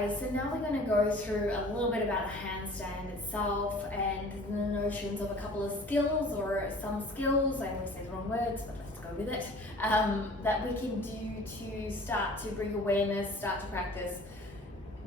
guys, so now we're going to go through a little bit about a handstand itself and the notions of a couple of skills, or some skills, I always say the wrong words, but let's go with it, that we can do to start to bring awareness, start to practice.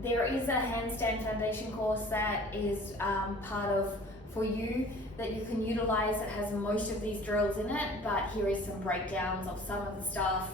There is a handstand foundation course that is part of for you that you can utilize. It has most of these drills in it, but here is some breakdowns of some of the stuff,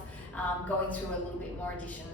going through a little bit more addition.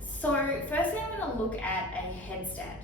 So firstly, I'm going to look at a headstand.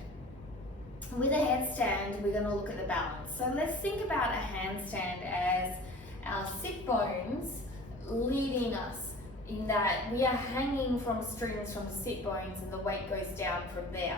With a headstand, we're going to look at the balance. So let's think about a handstand as our sit bones leading us, in that we are hanging from strings from the sit bones and the weight goes down from there.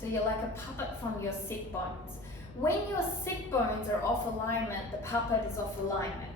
So you're like a puppet from your sit bones. When your sit bones are off alignment, the puppet is off alignment.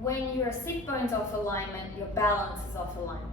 When your sit bones off alignment, your balance is off alignment.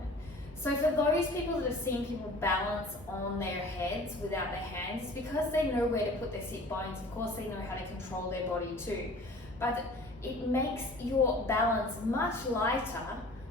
So for those people that have seen people balance on their heads without their hands, it's because they know where to put their sit bones. Of course, they know how to control their body too. But it makes your balance much lighter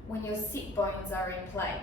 when your sit bones are in play.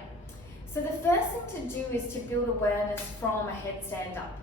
So the first thing to do is to build awareness from a headstand up.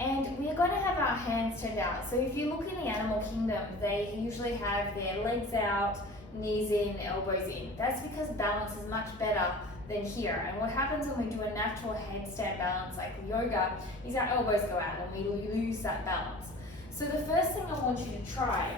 And we are going to have our handstand out. So if you look in the animal kingdom, they usually have their legs out, knees in, elbows in. That's because balance is much better than here. And what happens when we do a natural handstand balance like yoga is our elbows go out and we lose that balance. So the first thing I want you to try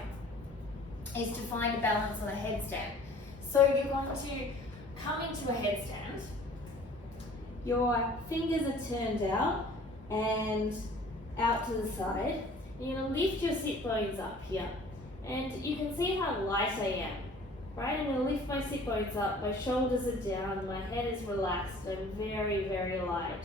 is to find a balance on a headstand. So you're going to come into a headstand, your fingers are turned out and out to the side. You're going to lift your sit bones up here, and you can see how light I am. Right, I'm going to lift my sit bones up, my shoulders are down, my head is relaxed, I'm very, very light.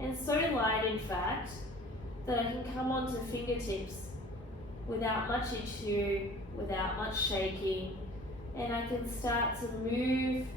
And so light, in fact, that I can come onto fingertips without much issue, without much shaking, and I can start to move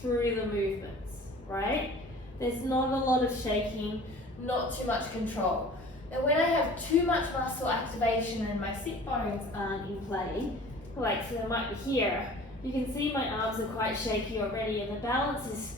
through the movements, right? There's not a lot of shaking, not too much control. Now when I have too much muscle activation and my sit bones aren't in play, like so they might be here, you can see my arms are quite shaky already and the balance is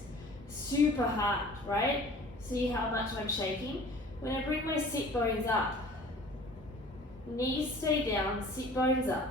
super hard, right? See how much I'm shaking? When I bring my sit bones up, knees stay down, sit bones up,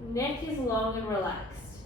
neck is long and relaxed.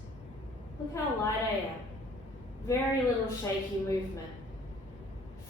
Look how light I am. Very little shaky movement.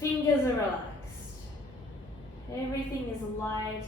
Fingers are relaxed. Everything is light,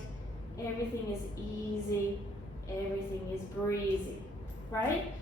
everything is easy, everything is breezy, right?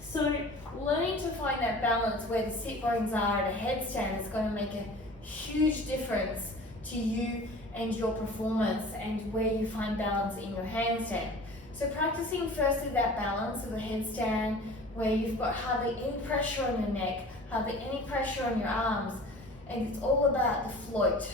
So learning to find that balance where the sit bones are at a headstand is going to make a huge difference to you and your performance and where you find balance in your handstand. So practicing firstly that balance of the headstand where you've got hardly any pressure on your neck, hardly any pressure on your arms, and it's all about the float.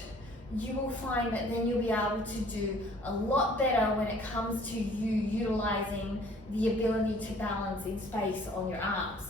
You will find that then you'll be able to do a lot better when it comes to you utilizing the ability to balance in space on your arms.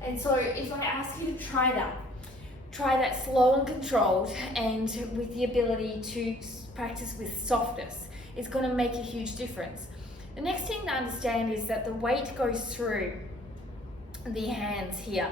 And so if I ask you to try that slow and controlled and with the ability to practice with softness, it's going to make a huge difference. The next thing to understand is that the weight goes through the hands here.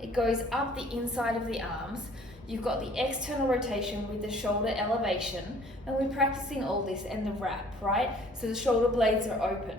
It goes up the inside of the arms. You've got the external rotation with the shoulder elevation, and we're practicing all this, and the wrap, right? So the shoulder blades are open.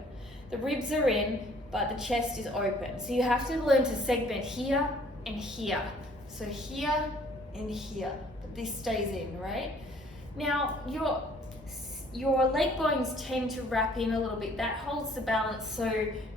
The ribs are in, but the chest is open. So you have to learn to segment here and here. So here and here, but this stays in, right? Now, your leg bones tend to wrap in a little bit. That holds the balance so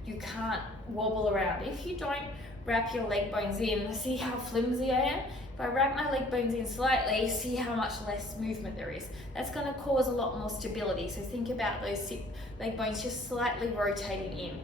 you can't wobble around. If you don't wrap your leg bones in, see how flimsy I am? If I wrap my leg bones in slightly, see how much less movement there is. That's going to cause a lot more stability. So think about those leg bones just slightly rotating in.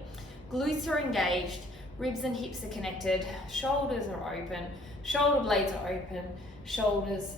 Glutes are engaged, ribs and hips are connected, shoulders are open, shoulder blades are open, shoulders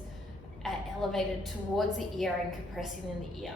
are elevated towards the ear and compressing in the ear.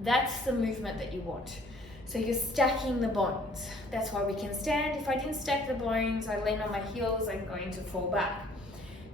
That's the movement that you want. So you're stacking the bones. That's why we can stand. If I didn't stack the bones, I lean on my heels, I'm going to fall back.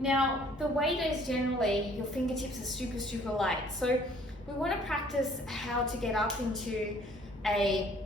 Now, the weight is generally, your fingertips are super, super light. So we want to practice how to get up into a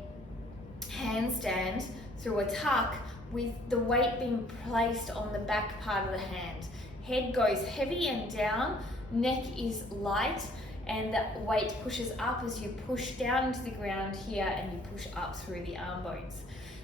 handstand through a tuck with the weight being placed on the back part of the hand. Head goes heavy and down, neck is light, and that weight pushes up as you push down into the ground here and you push up through the arm bones.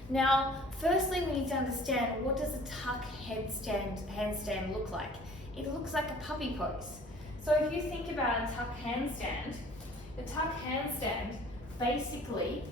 Now, firstly, we need to understand, what does a tuck handstand look like? It looks like a puppy pose. So if you think about a tuck handstand, the tuck handstand basically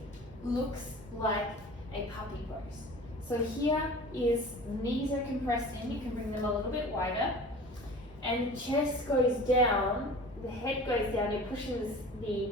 looks like a puppy pose. So here is, the knees are compressed in, you can bring them a little bit wider, and the chest goes down, the head goes down, you're pushing the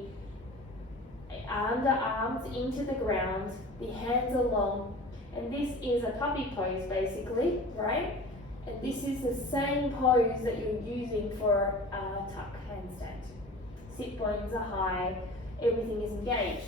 underarms into the ground, the hands are long, and this is a puppy pose basically, right? And this is the same pose that you're using for a tuck handstand. Sit bones are high, everything is engaged.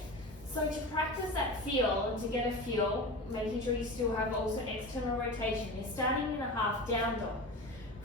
So to practice that feel and to get a feel, making sure you still have also external rotation, you're starting in a half down dog.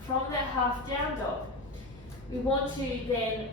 From that half down dog, we want to then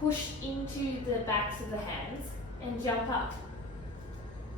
push into the backs of the hands and jump up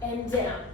and down.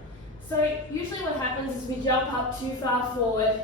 So usually what happens is we jump up too far forward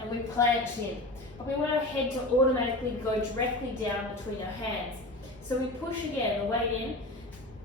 and we planche in. But we want our head to automatically go directly down between our hands. So we push again, the weight in,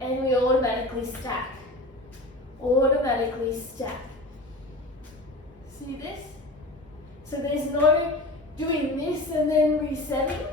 and we automatically stack. Automatically stack. See this? So there's no doing this and then resetting.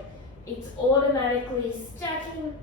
It's automatically stacking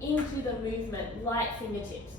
into the movement, light fingertips.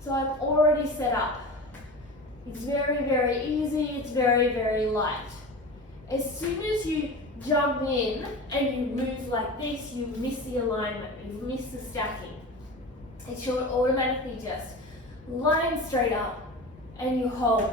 So I'm already set up. It's very, very easy, it's very, very light. As soon as you jump in and you move like this, you miss the alignment, you miss the stacking. It should automatically just line straight up and you hold.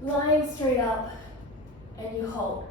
Line straight up and you hold.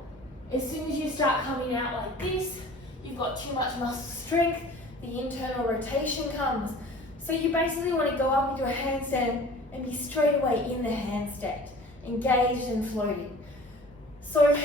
As soon as you start coming out like this, you've got too much muscle strength, the internal rotation comes. So you basically want to go up into a handstand and be straight away in the handstand, engaged and floating. So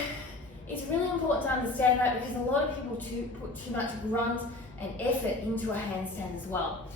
it's really important to understand that, because a lot of people put too much grunt and effort into a handstand as well.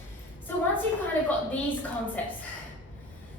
So once you've kind of got these concepts,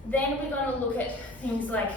then we're going to look at things like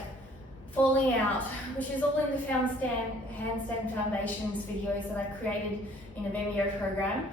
falling out, which is all in the Handstand Foundations videos that I created in a Vimeo program.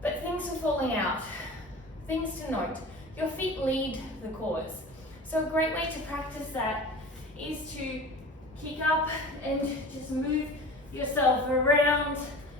But things for falling out, things to note. Your feet lead the cause. So a great way to practice that is to kick up and just move yourself around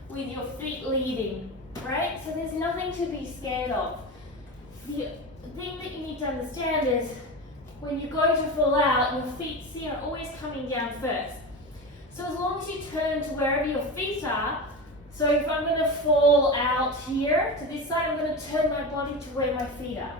with your feet leading, right? So there's nothing to be scared of. The thing that you need to understand is, when you go to fall out, your feet are always coming down first. So as long as you turn to wherever your feet are, so if I'm going to fall out here to this side, I'm going to turn my body to where my feet are.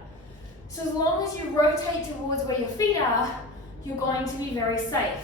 So as long as you rotate towards where your feet are, you're going to be very safe.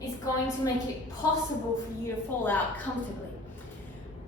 It's going to make it possible for you to fall out comfortably.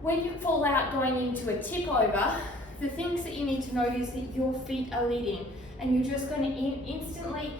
When you fall out going into a tip over, the things that you need to note is that your feet are leading, and you're just going to instantly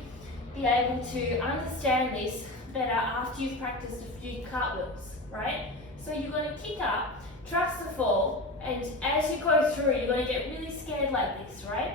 be able to understand this better after you've practiced a few cartwheels, right? So you're going to kick up, trust the fall, and as you go through, you're going to get really scared like this, right?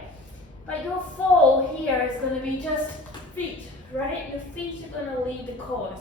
But your fall here is going to be just feet, right? Your feet are going to lead the cause.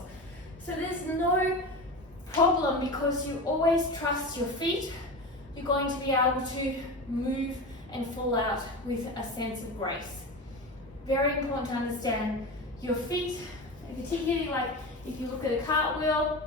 So there's no problem, because you always trust your feet. You're going to be able to move and fall out with a sense of grace. Very important to understand your feet, particularly like if you look at a cartwheel,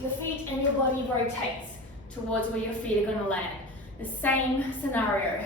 your feet and your body rotates towards where your feet are going to land. The same scenario.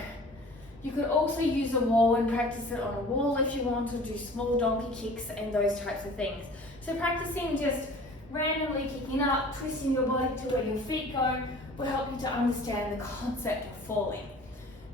You could also use a wall and practice it on a wall if you want to do small donkey kicks and those types of things. So practicing just randomly kicking up, twisting your body to where your feet go will help you to understand the concept of falling.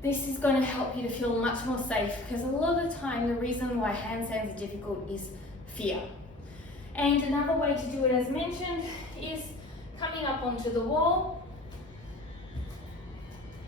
This is going to help you to feel much more safe, because a lot of the time the reason why handstands are difficult is fear. And another way to do it, as mentioned, is coming up onto the wall,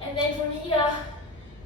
and then from here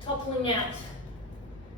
toppling out.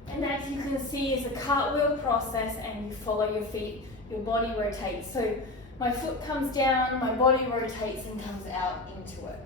And as you can see, is a cartwheel process, and you follow your feet, your body rotates. So my foot comes down, my body rotates and comes out into it.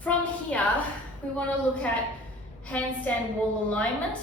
From here, we want to look at handstand wall alignment.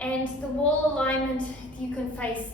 And the wall alignment, you can face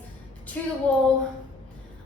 to the wall,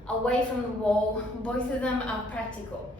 away from the wall. Both of them are practical.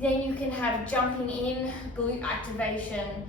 Then you can have jumping in, glute activation,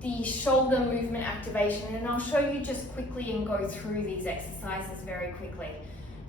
the shoulder movement activation, and I'll show you just quickly and go through these exercises very quickly.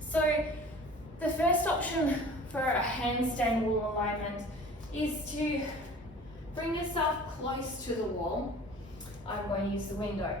So the first option for a handstand wall alignment is to bring yourself close to the wall. I'm going to use the window.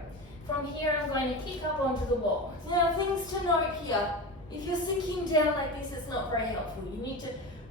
From here, I'm going to kick up onto the wall. Now, things to note here. If you're sinking down like this, it's not very helpful. You need to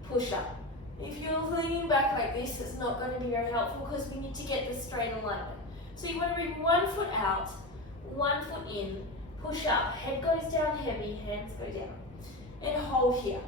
push up. If you're leaning back like this, it's not going to be very helpful because we need to get this straight alignment. So you want to bring 1 foot out, 1 foot in, push up, head goes down heavy, hands go down, and hold here.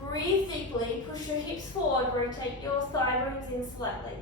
Breathe deeply, push your hips forward, rotate your thigh bones in slightly.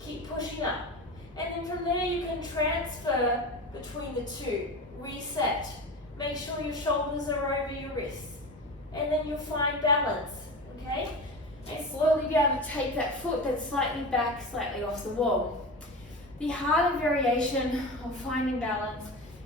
Keep pushing up. And then from there you can transfer between the two. Reset. Make sure your shoulders are over your wrists. And then you'll find balance, okay? And slowly be able to take that foot that's slightly back, slightly off the wall. The harder variation of finding balance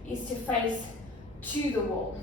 is to face to the wall.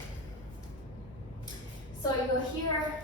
So you're here,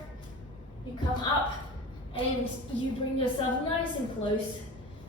you come up, and you bring yourself nice and close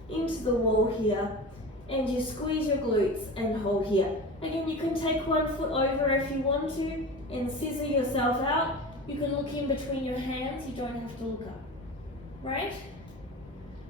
into the wall here, and you squeeze your glutes and hold here. Again, you can take 1 foot over if you want to and scissor yourself out. You can look in between your hands, you don't have to look up, right?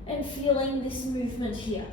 And feeling this movement here.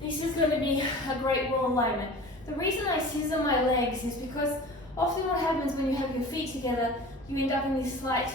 This is going to be a great wall alignment. The reason I scissor my legs is because often what happens when you have your feet together, you end up in this slight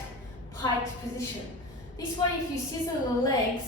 piked position. This way, if you scissor the legs,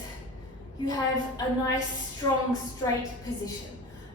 you have a nice, strong, straight position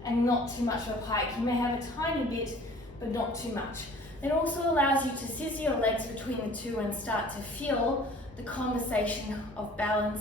and not too much of a pike. You may have a tiny bit, but not too much. It also allows you to scissor your legs between the two and start to feel the conversation of balance,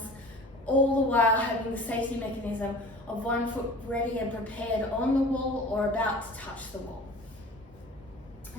all the while having the safety mechanism of 1 foot ready and prepared on the wall or about to touch the wall.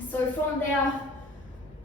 So from there,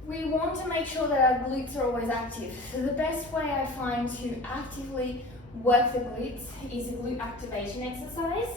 we want to make sure that our glutes are always active. So the best way I find to actively work the glutes is a glute activation exercise.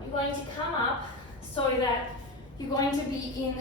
You're going to come up so that you're going to be in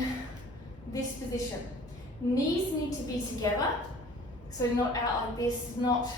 this position. Knees need to be together, so not out like this, not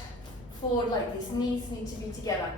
forward like this. Knees need to be together.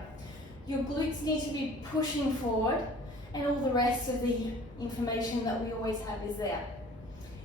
Your glutes need to be pushing forward, and all the rest of the information that we always have is there.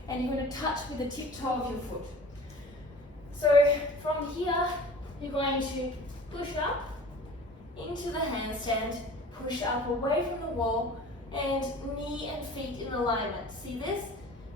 And you're going to touch with the tip toe of your foot. So from here, you're going to push up into the handstand, push up away from the wall, and knee and feet in alignment. See this?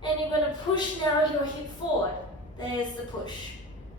And you're going to push now your hip forward. There's the push.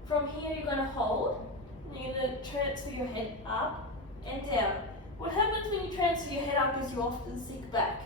From here, you're going to hold, and you're going to transfer your head up and down. What happens when you transfer your head up is you often sink back.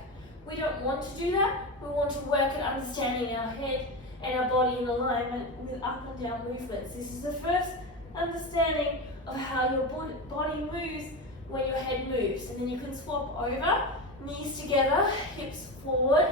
We don't want to do that. We want to work at understanding our head and our body in alignment with up and down movements. This is the first understanding of how your body moves when your head moves. And then you can swap over, knees together, hips forward,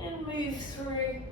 and move through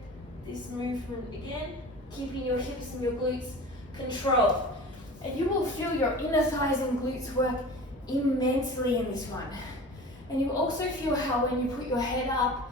this movement again, keeping your hips and your glutes controlled. And you will feel your inner thighs and glutes work immensely in this one. And you also feel how when you put your head up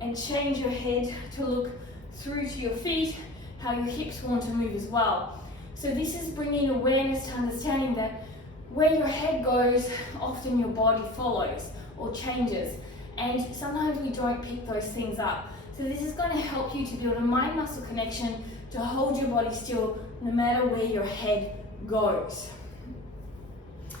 and change your head to look through to your feet, how your hips want to move as well. So this is bringing awareness to understanding that where your head goes, often your body follows or changes. And sometimes we don't pick those things up. So this is going to help you to build a mind-muscle connection to hold your body still no matter where your head goes.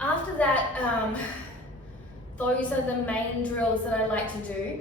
After that, those are the main drills that I like to do.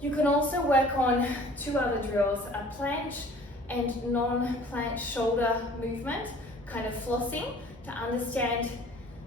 You can also work on 2 other drills, a planche and non-planche shoulder movement, kind of flossing, to understand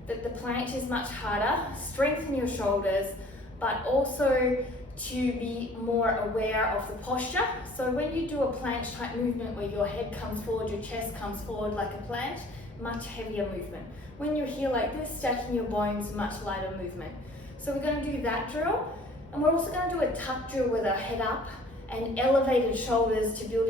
that the planche is much harder, strengthen your shoulders, but also to be more aware of the posture. So when you do a planche type movement where your head comes forward, your chest comes forward like a planche, much heavier movement. When you're here like this, stacking your bones, much lighter movement. So we're going to do that drill, and we're also going to do a tuck drill with our head up and elevated shoulders to build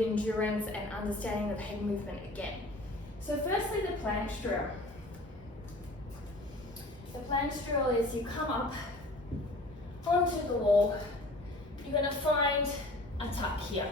endurance and understanding of head movement again. So firstly, the planche drill. The planche drill is you come up onto the wall, you're going to find a tuck here.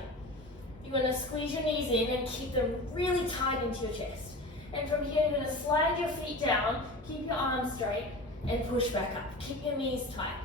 You're going to squeeze your knees in and keep them really tight into your chest. And from here, you're going to slide your feet down, keep your arms straight, and push back up. Keep your knees tight.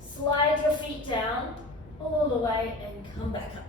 Slide your feet down all the way and come back up.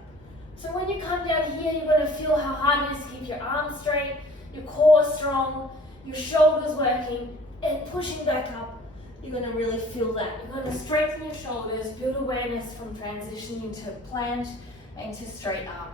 So when you come down here, you're going to feel how hard it is to keep your arms straight, your core strong, your shoulders working, and pushing back up. You're going to really feel that. You're going to straighten your shoulders, build awareness from transitioning to planche and to straight arm.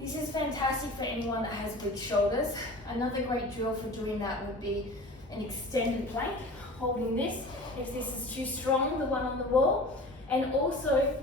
This is fantastic for anyone that has big shoulders. Another great drill for doing that would be an extended plank, holding this if this is too strong, the one on the wall, and also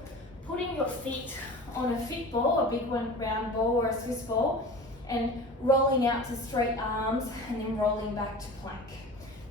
putting your feet on a fit ball, a big one, round ball or a Swiss ball, and rolling out to straight arms and then rolling back to plank.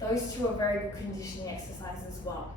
Those two are very good conditioning exercises as well.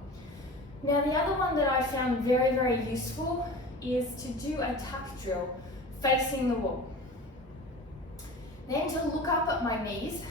Now the other one that I found very, very useful is to do a tuck drill facing the wall. Then to look up at my knees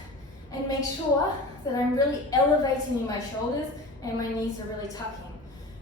and make sure that I'm really elevating in my shoulders and my knees are really tucking.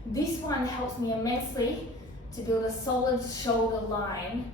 This one helps me immensely to build a solid shoulder line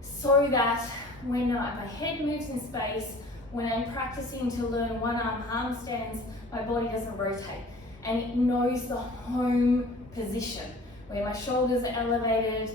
so that when my head moves in space, when I'm practicing to learn one-arm handstands, my body doesn't rotate and it knows the home position, where my shoulders are elevated,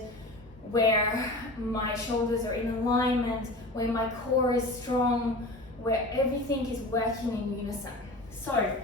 where my shoulders are in alignment, where my core is strong, where everything is working in unison. So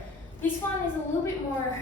this one is a little bit more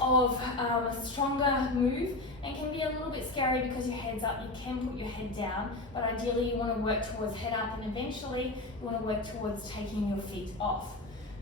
of a stronger move and can be a little bit scary because your head's up. You can put your head down, but ideally you want to work towards head up, and eventually you want to work towards taking your feet off.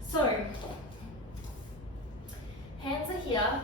So hands are here,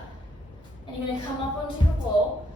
and you're going to come up onto the wall,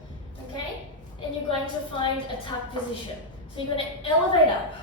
okay? And you're going to find a tuck position. So you're going to elevate up,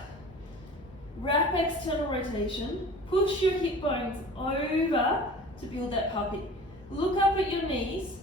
wrap external rotation, push your hip bones over to build that puppy. Look up at your knees,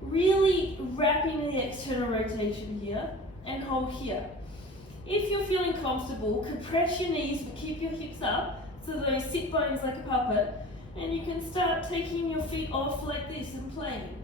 really wrapping the external rotation here, and hold here. If you're feeling comfortable, compress your knees but keep your hips up so those sit bones like a puppet, and you can start taking your feet off like this and playing.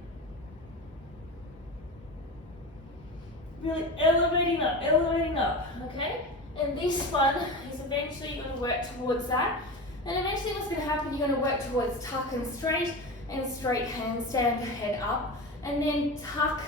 Really elevating up, okay? And this one is eventually you're going to work towards that. And eventually what's going to happen, you're going to work towards tuck and straight handstand, head up. And then tuck,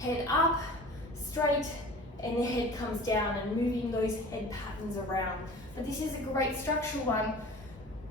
head up, straight, and the head comes down, and moving those head patterns around. But this is a great structural one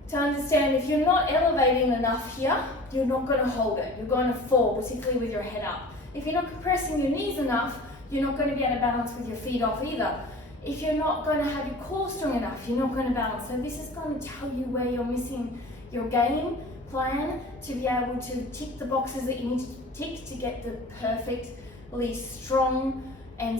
to understand. If you're not elevating enough here, you're not going to hold it. You're going to fall, particularly with your head up. If you're not compressing your knees enough, you're not going to be able to balance with your feet off either. If you're not going to have your core strong enough, you're not going to balance. So this is going to tell you where you're missing your game plan to be able to tick the boxes that you need to tick to get the perfectly strong and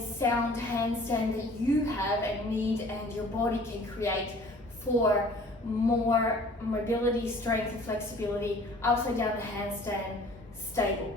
sound handstand that you have and need and your body can create for more mobility, strength and flexibility, upside down the handstand, stable.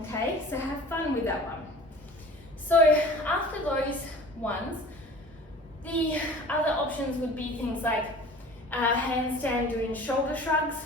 Okay, so have fun with that one. So after those ones, the other options would be things like handstand doing shoulder shrugs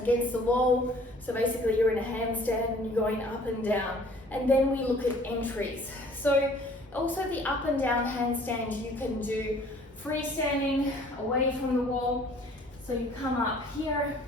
against the wall. So basically you're in a handstand and you're going up and down. And then we look at entries. So also the up and down handstand you can do freestanding away from the wall. So you come up here,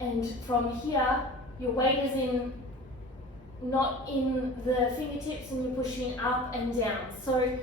and from here your weight is in not in the fingertips and you're pushing up and down. So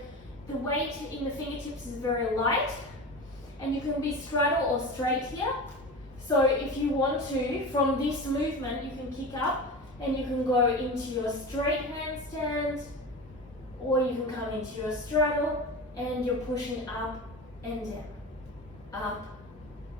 the weight in the fingertips is very light, and you can be straddle or straight here. So if you want to, from this movement, you can kick up and you can go into your straight handstand, or you can come into your straddle and you're pushing up and down, up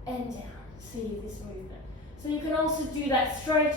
and down. See this movement. So you can also do that straight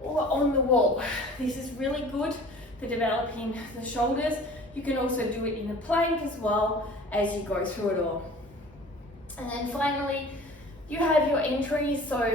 or on the wall. This is really good for developing the shoulders. You can also do it in a plank as well as you go through it all. And then finally, you have your entries. So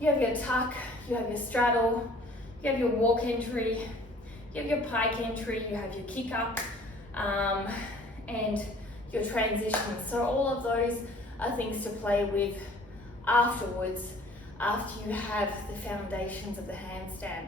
you have your tuck, you have your straddle, you have your walk entry, you have your pike entry, you have your kick up, and your transitions. So all of those are things to play with afterwards, after you have the foundations of the handstand.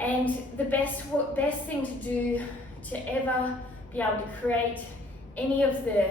And the best thing to do to ever be able to create any of the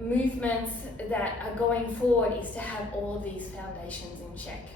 movements that are going forward is to have all of these foundations in check.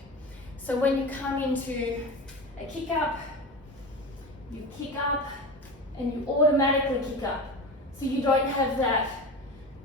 So when you come into a kick up, you kick up and you automatically kick up. So you don't have that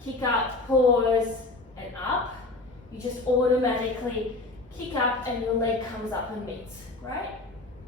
kick up, pause and up. You just automatically kick up and your leg comes up and meets, right?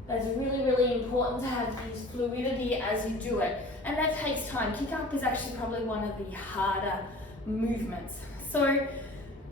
That's really, really important to have this fluidity as you do it. And that takes time. Kick up is actually probably one of the harder movements. So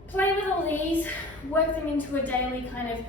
play with all these, work them into a daily kind of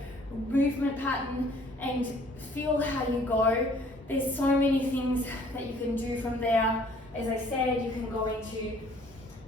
movement pattern and feel how you go. There's so many things that you can do from there. As I said, you can go into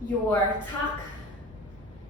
your tuck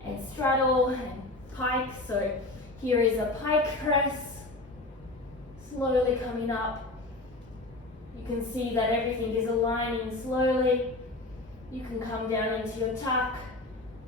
and straddle and pike. So here is a pike press, slowly coming up. You can see that everything is aligning slowly. You can come down into your tuck,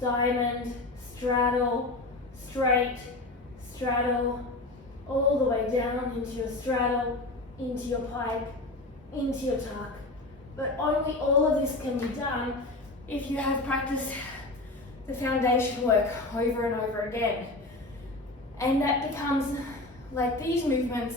diamond, straddle, straight, straddle, all the way down into your straddle, into your pike, into your tuck. But only all of this can be done if you have practiced the foundation work over and over again. And that becomes, like these movements,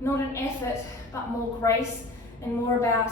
not an effort, but more grace and more about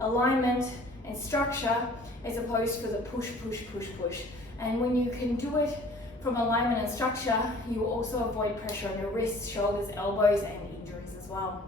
alignment and structure as opposed to the push, push, push, push. And when you can do it from alignment and structure, you will also avoid pressure on your wrists, shoulders, elbows, and injuries as well.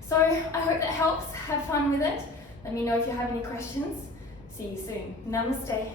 So I hope that helps. Have fun with it. Let me know if you have any questions. See you soon. Namaste.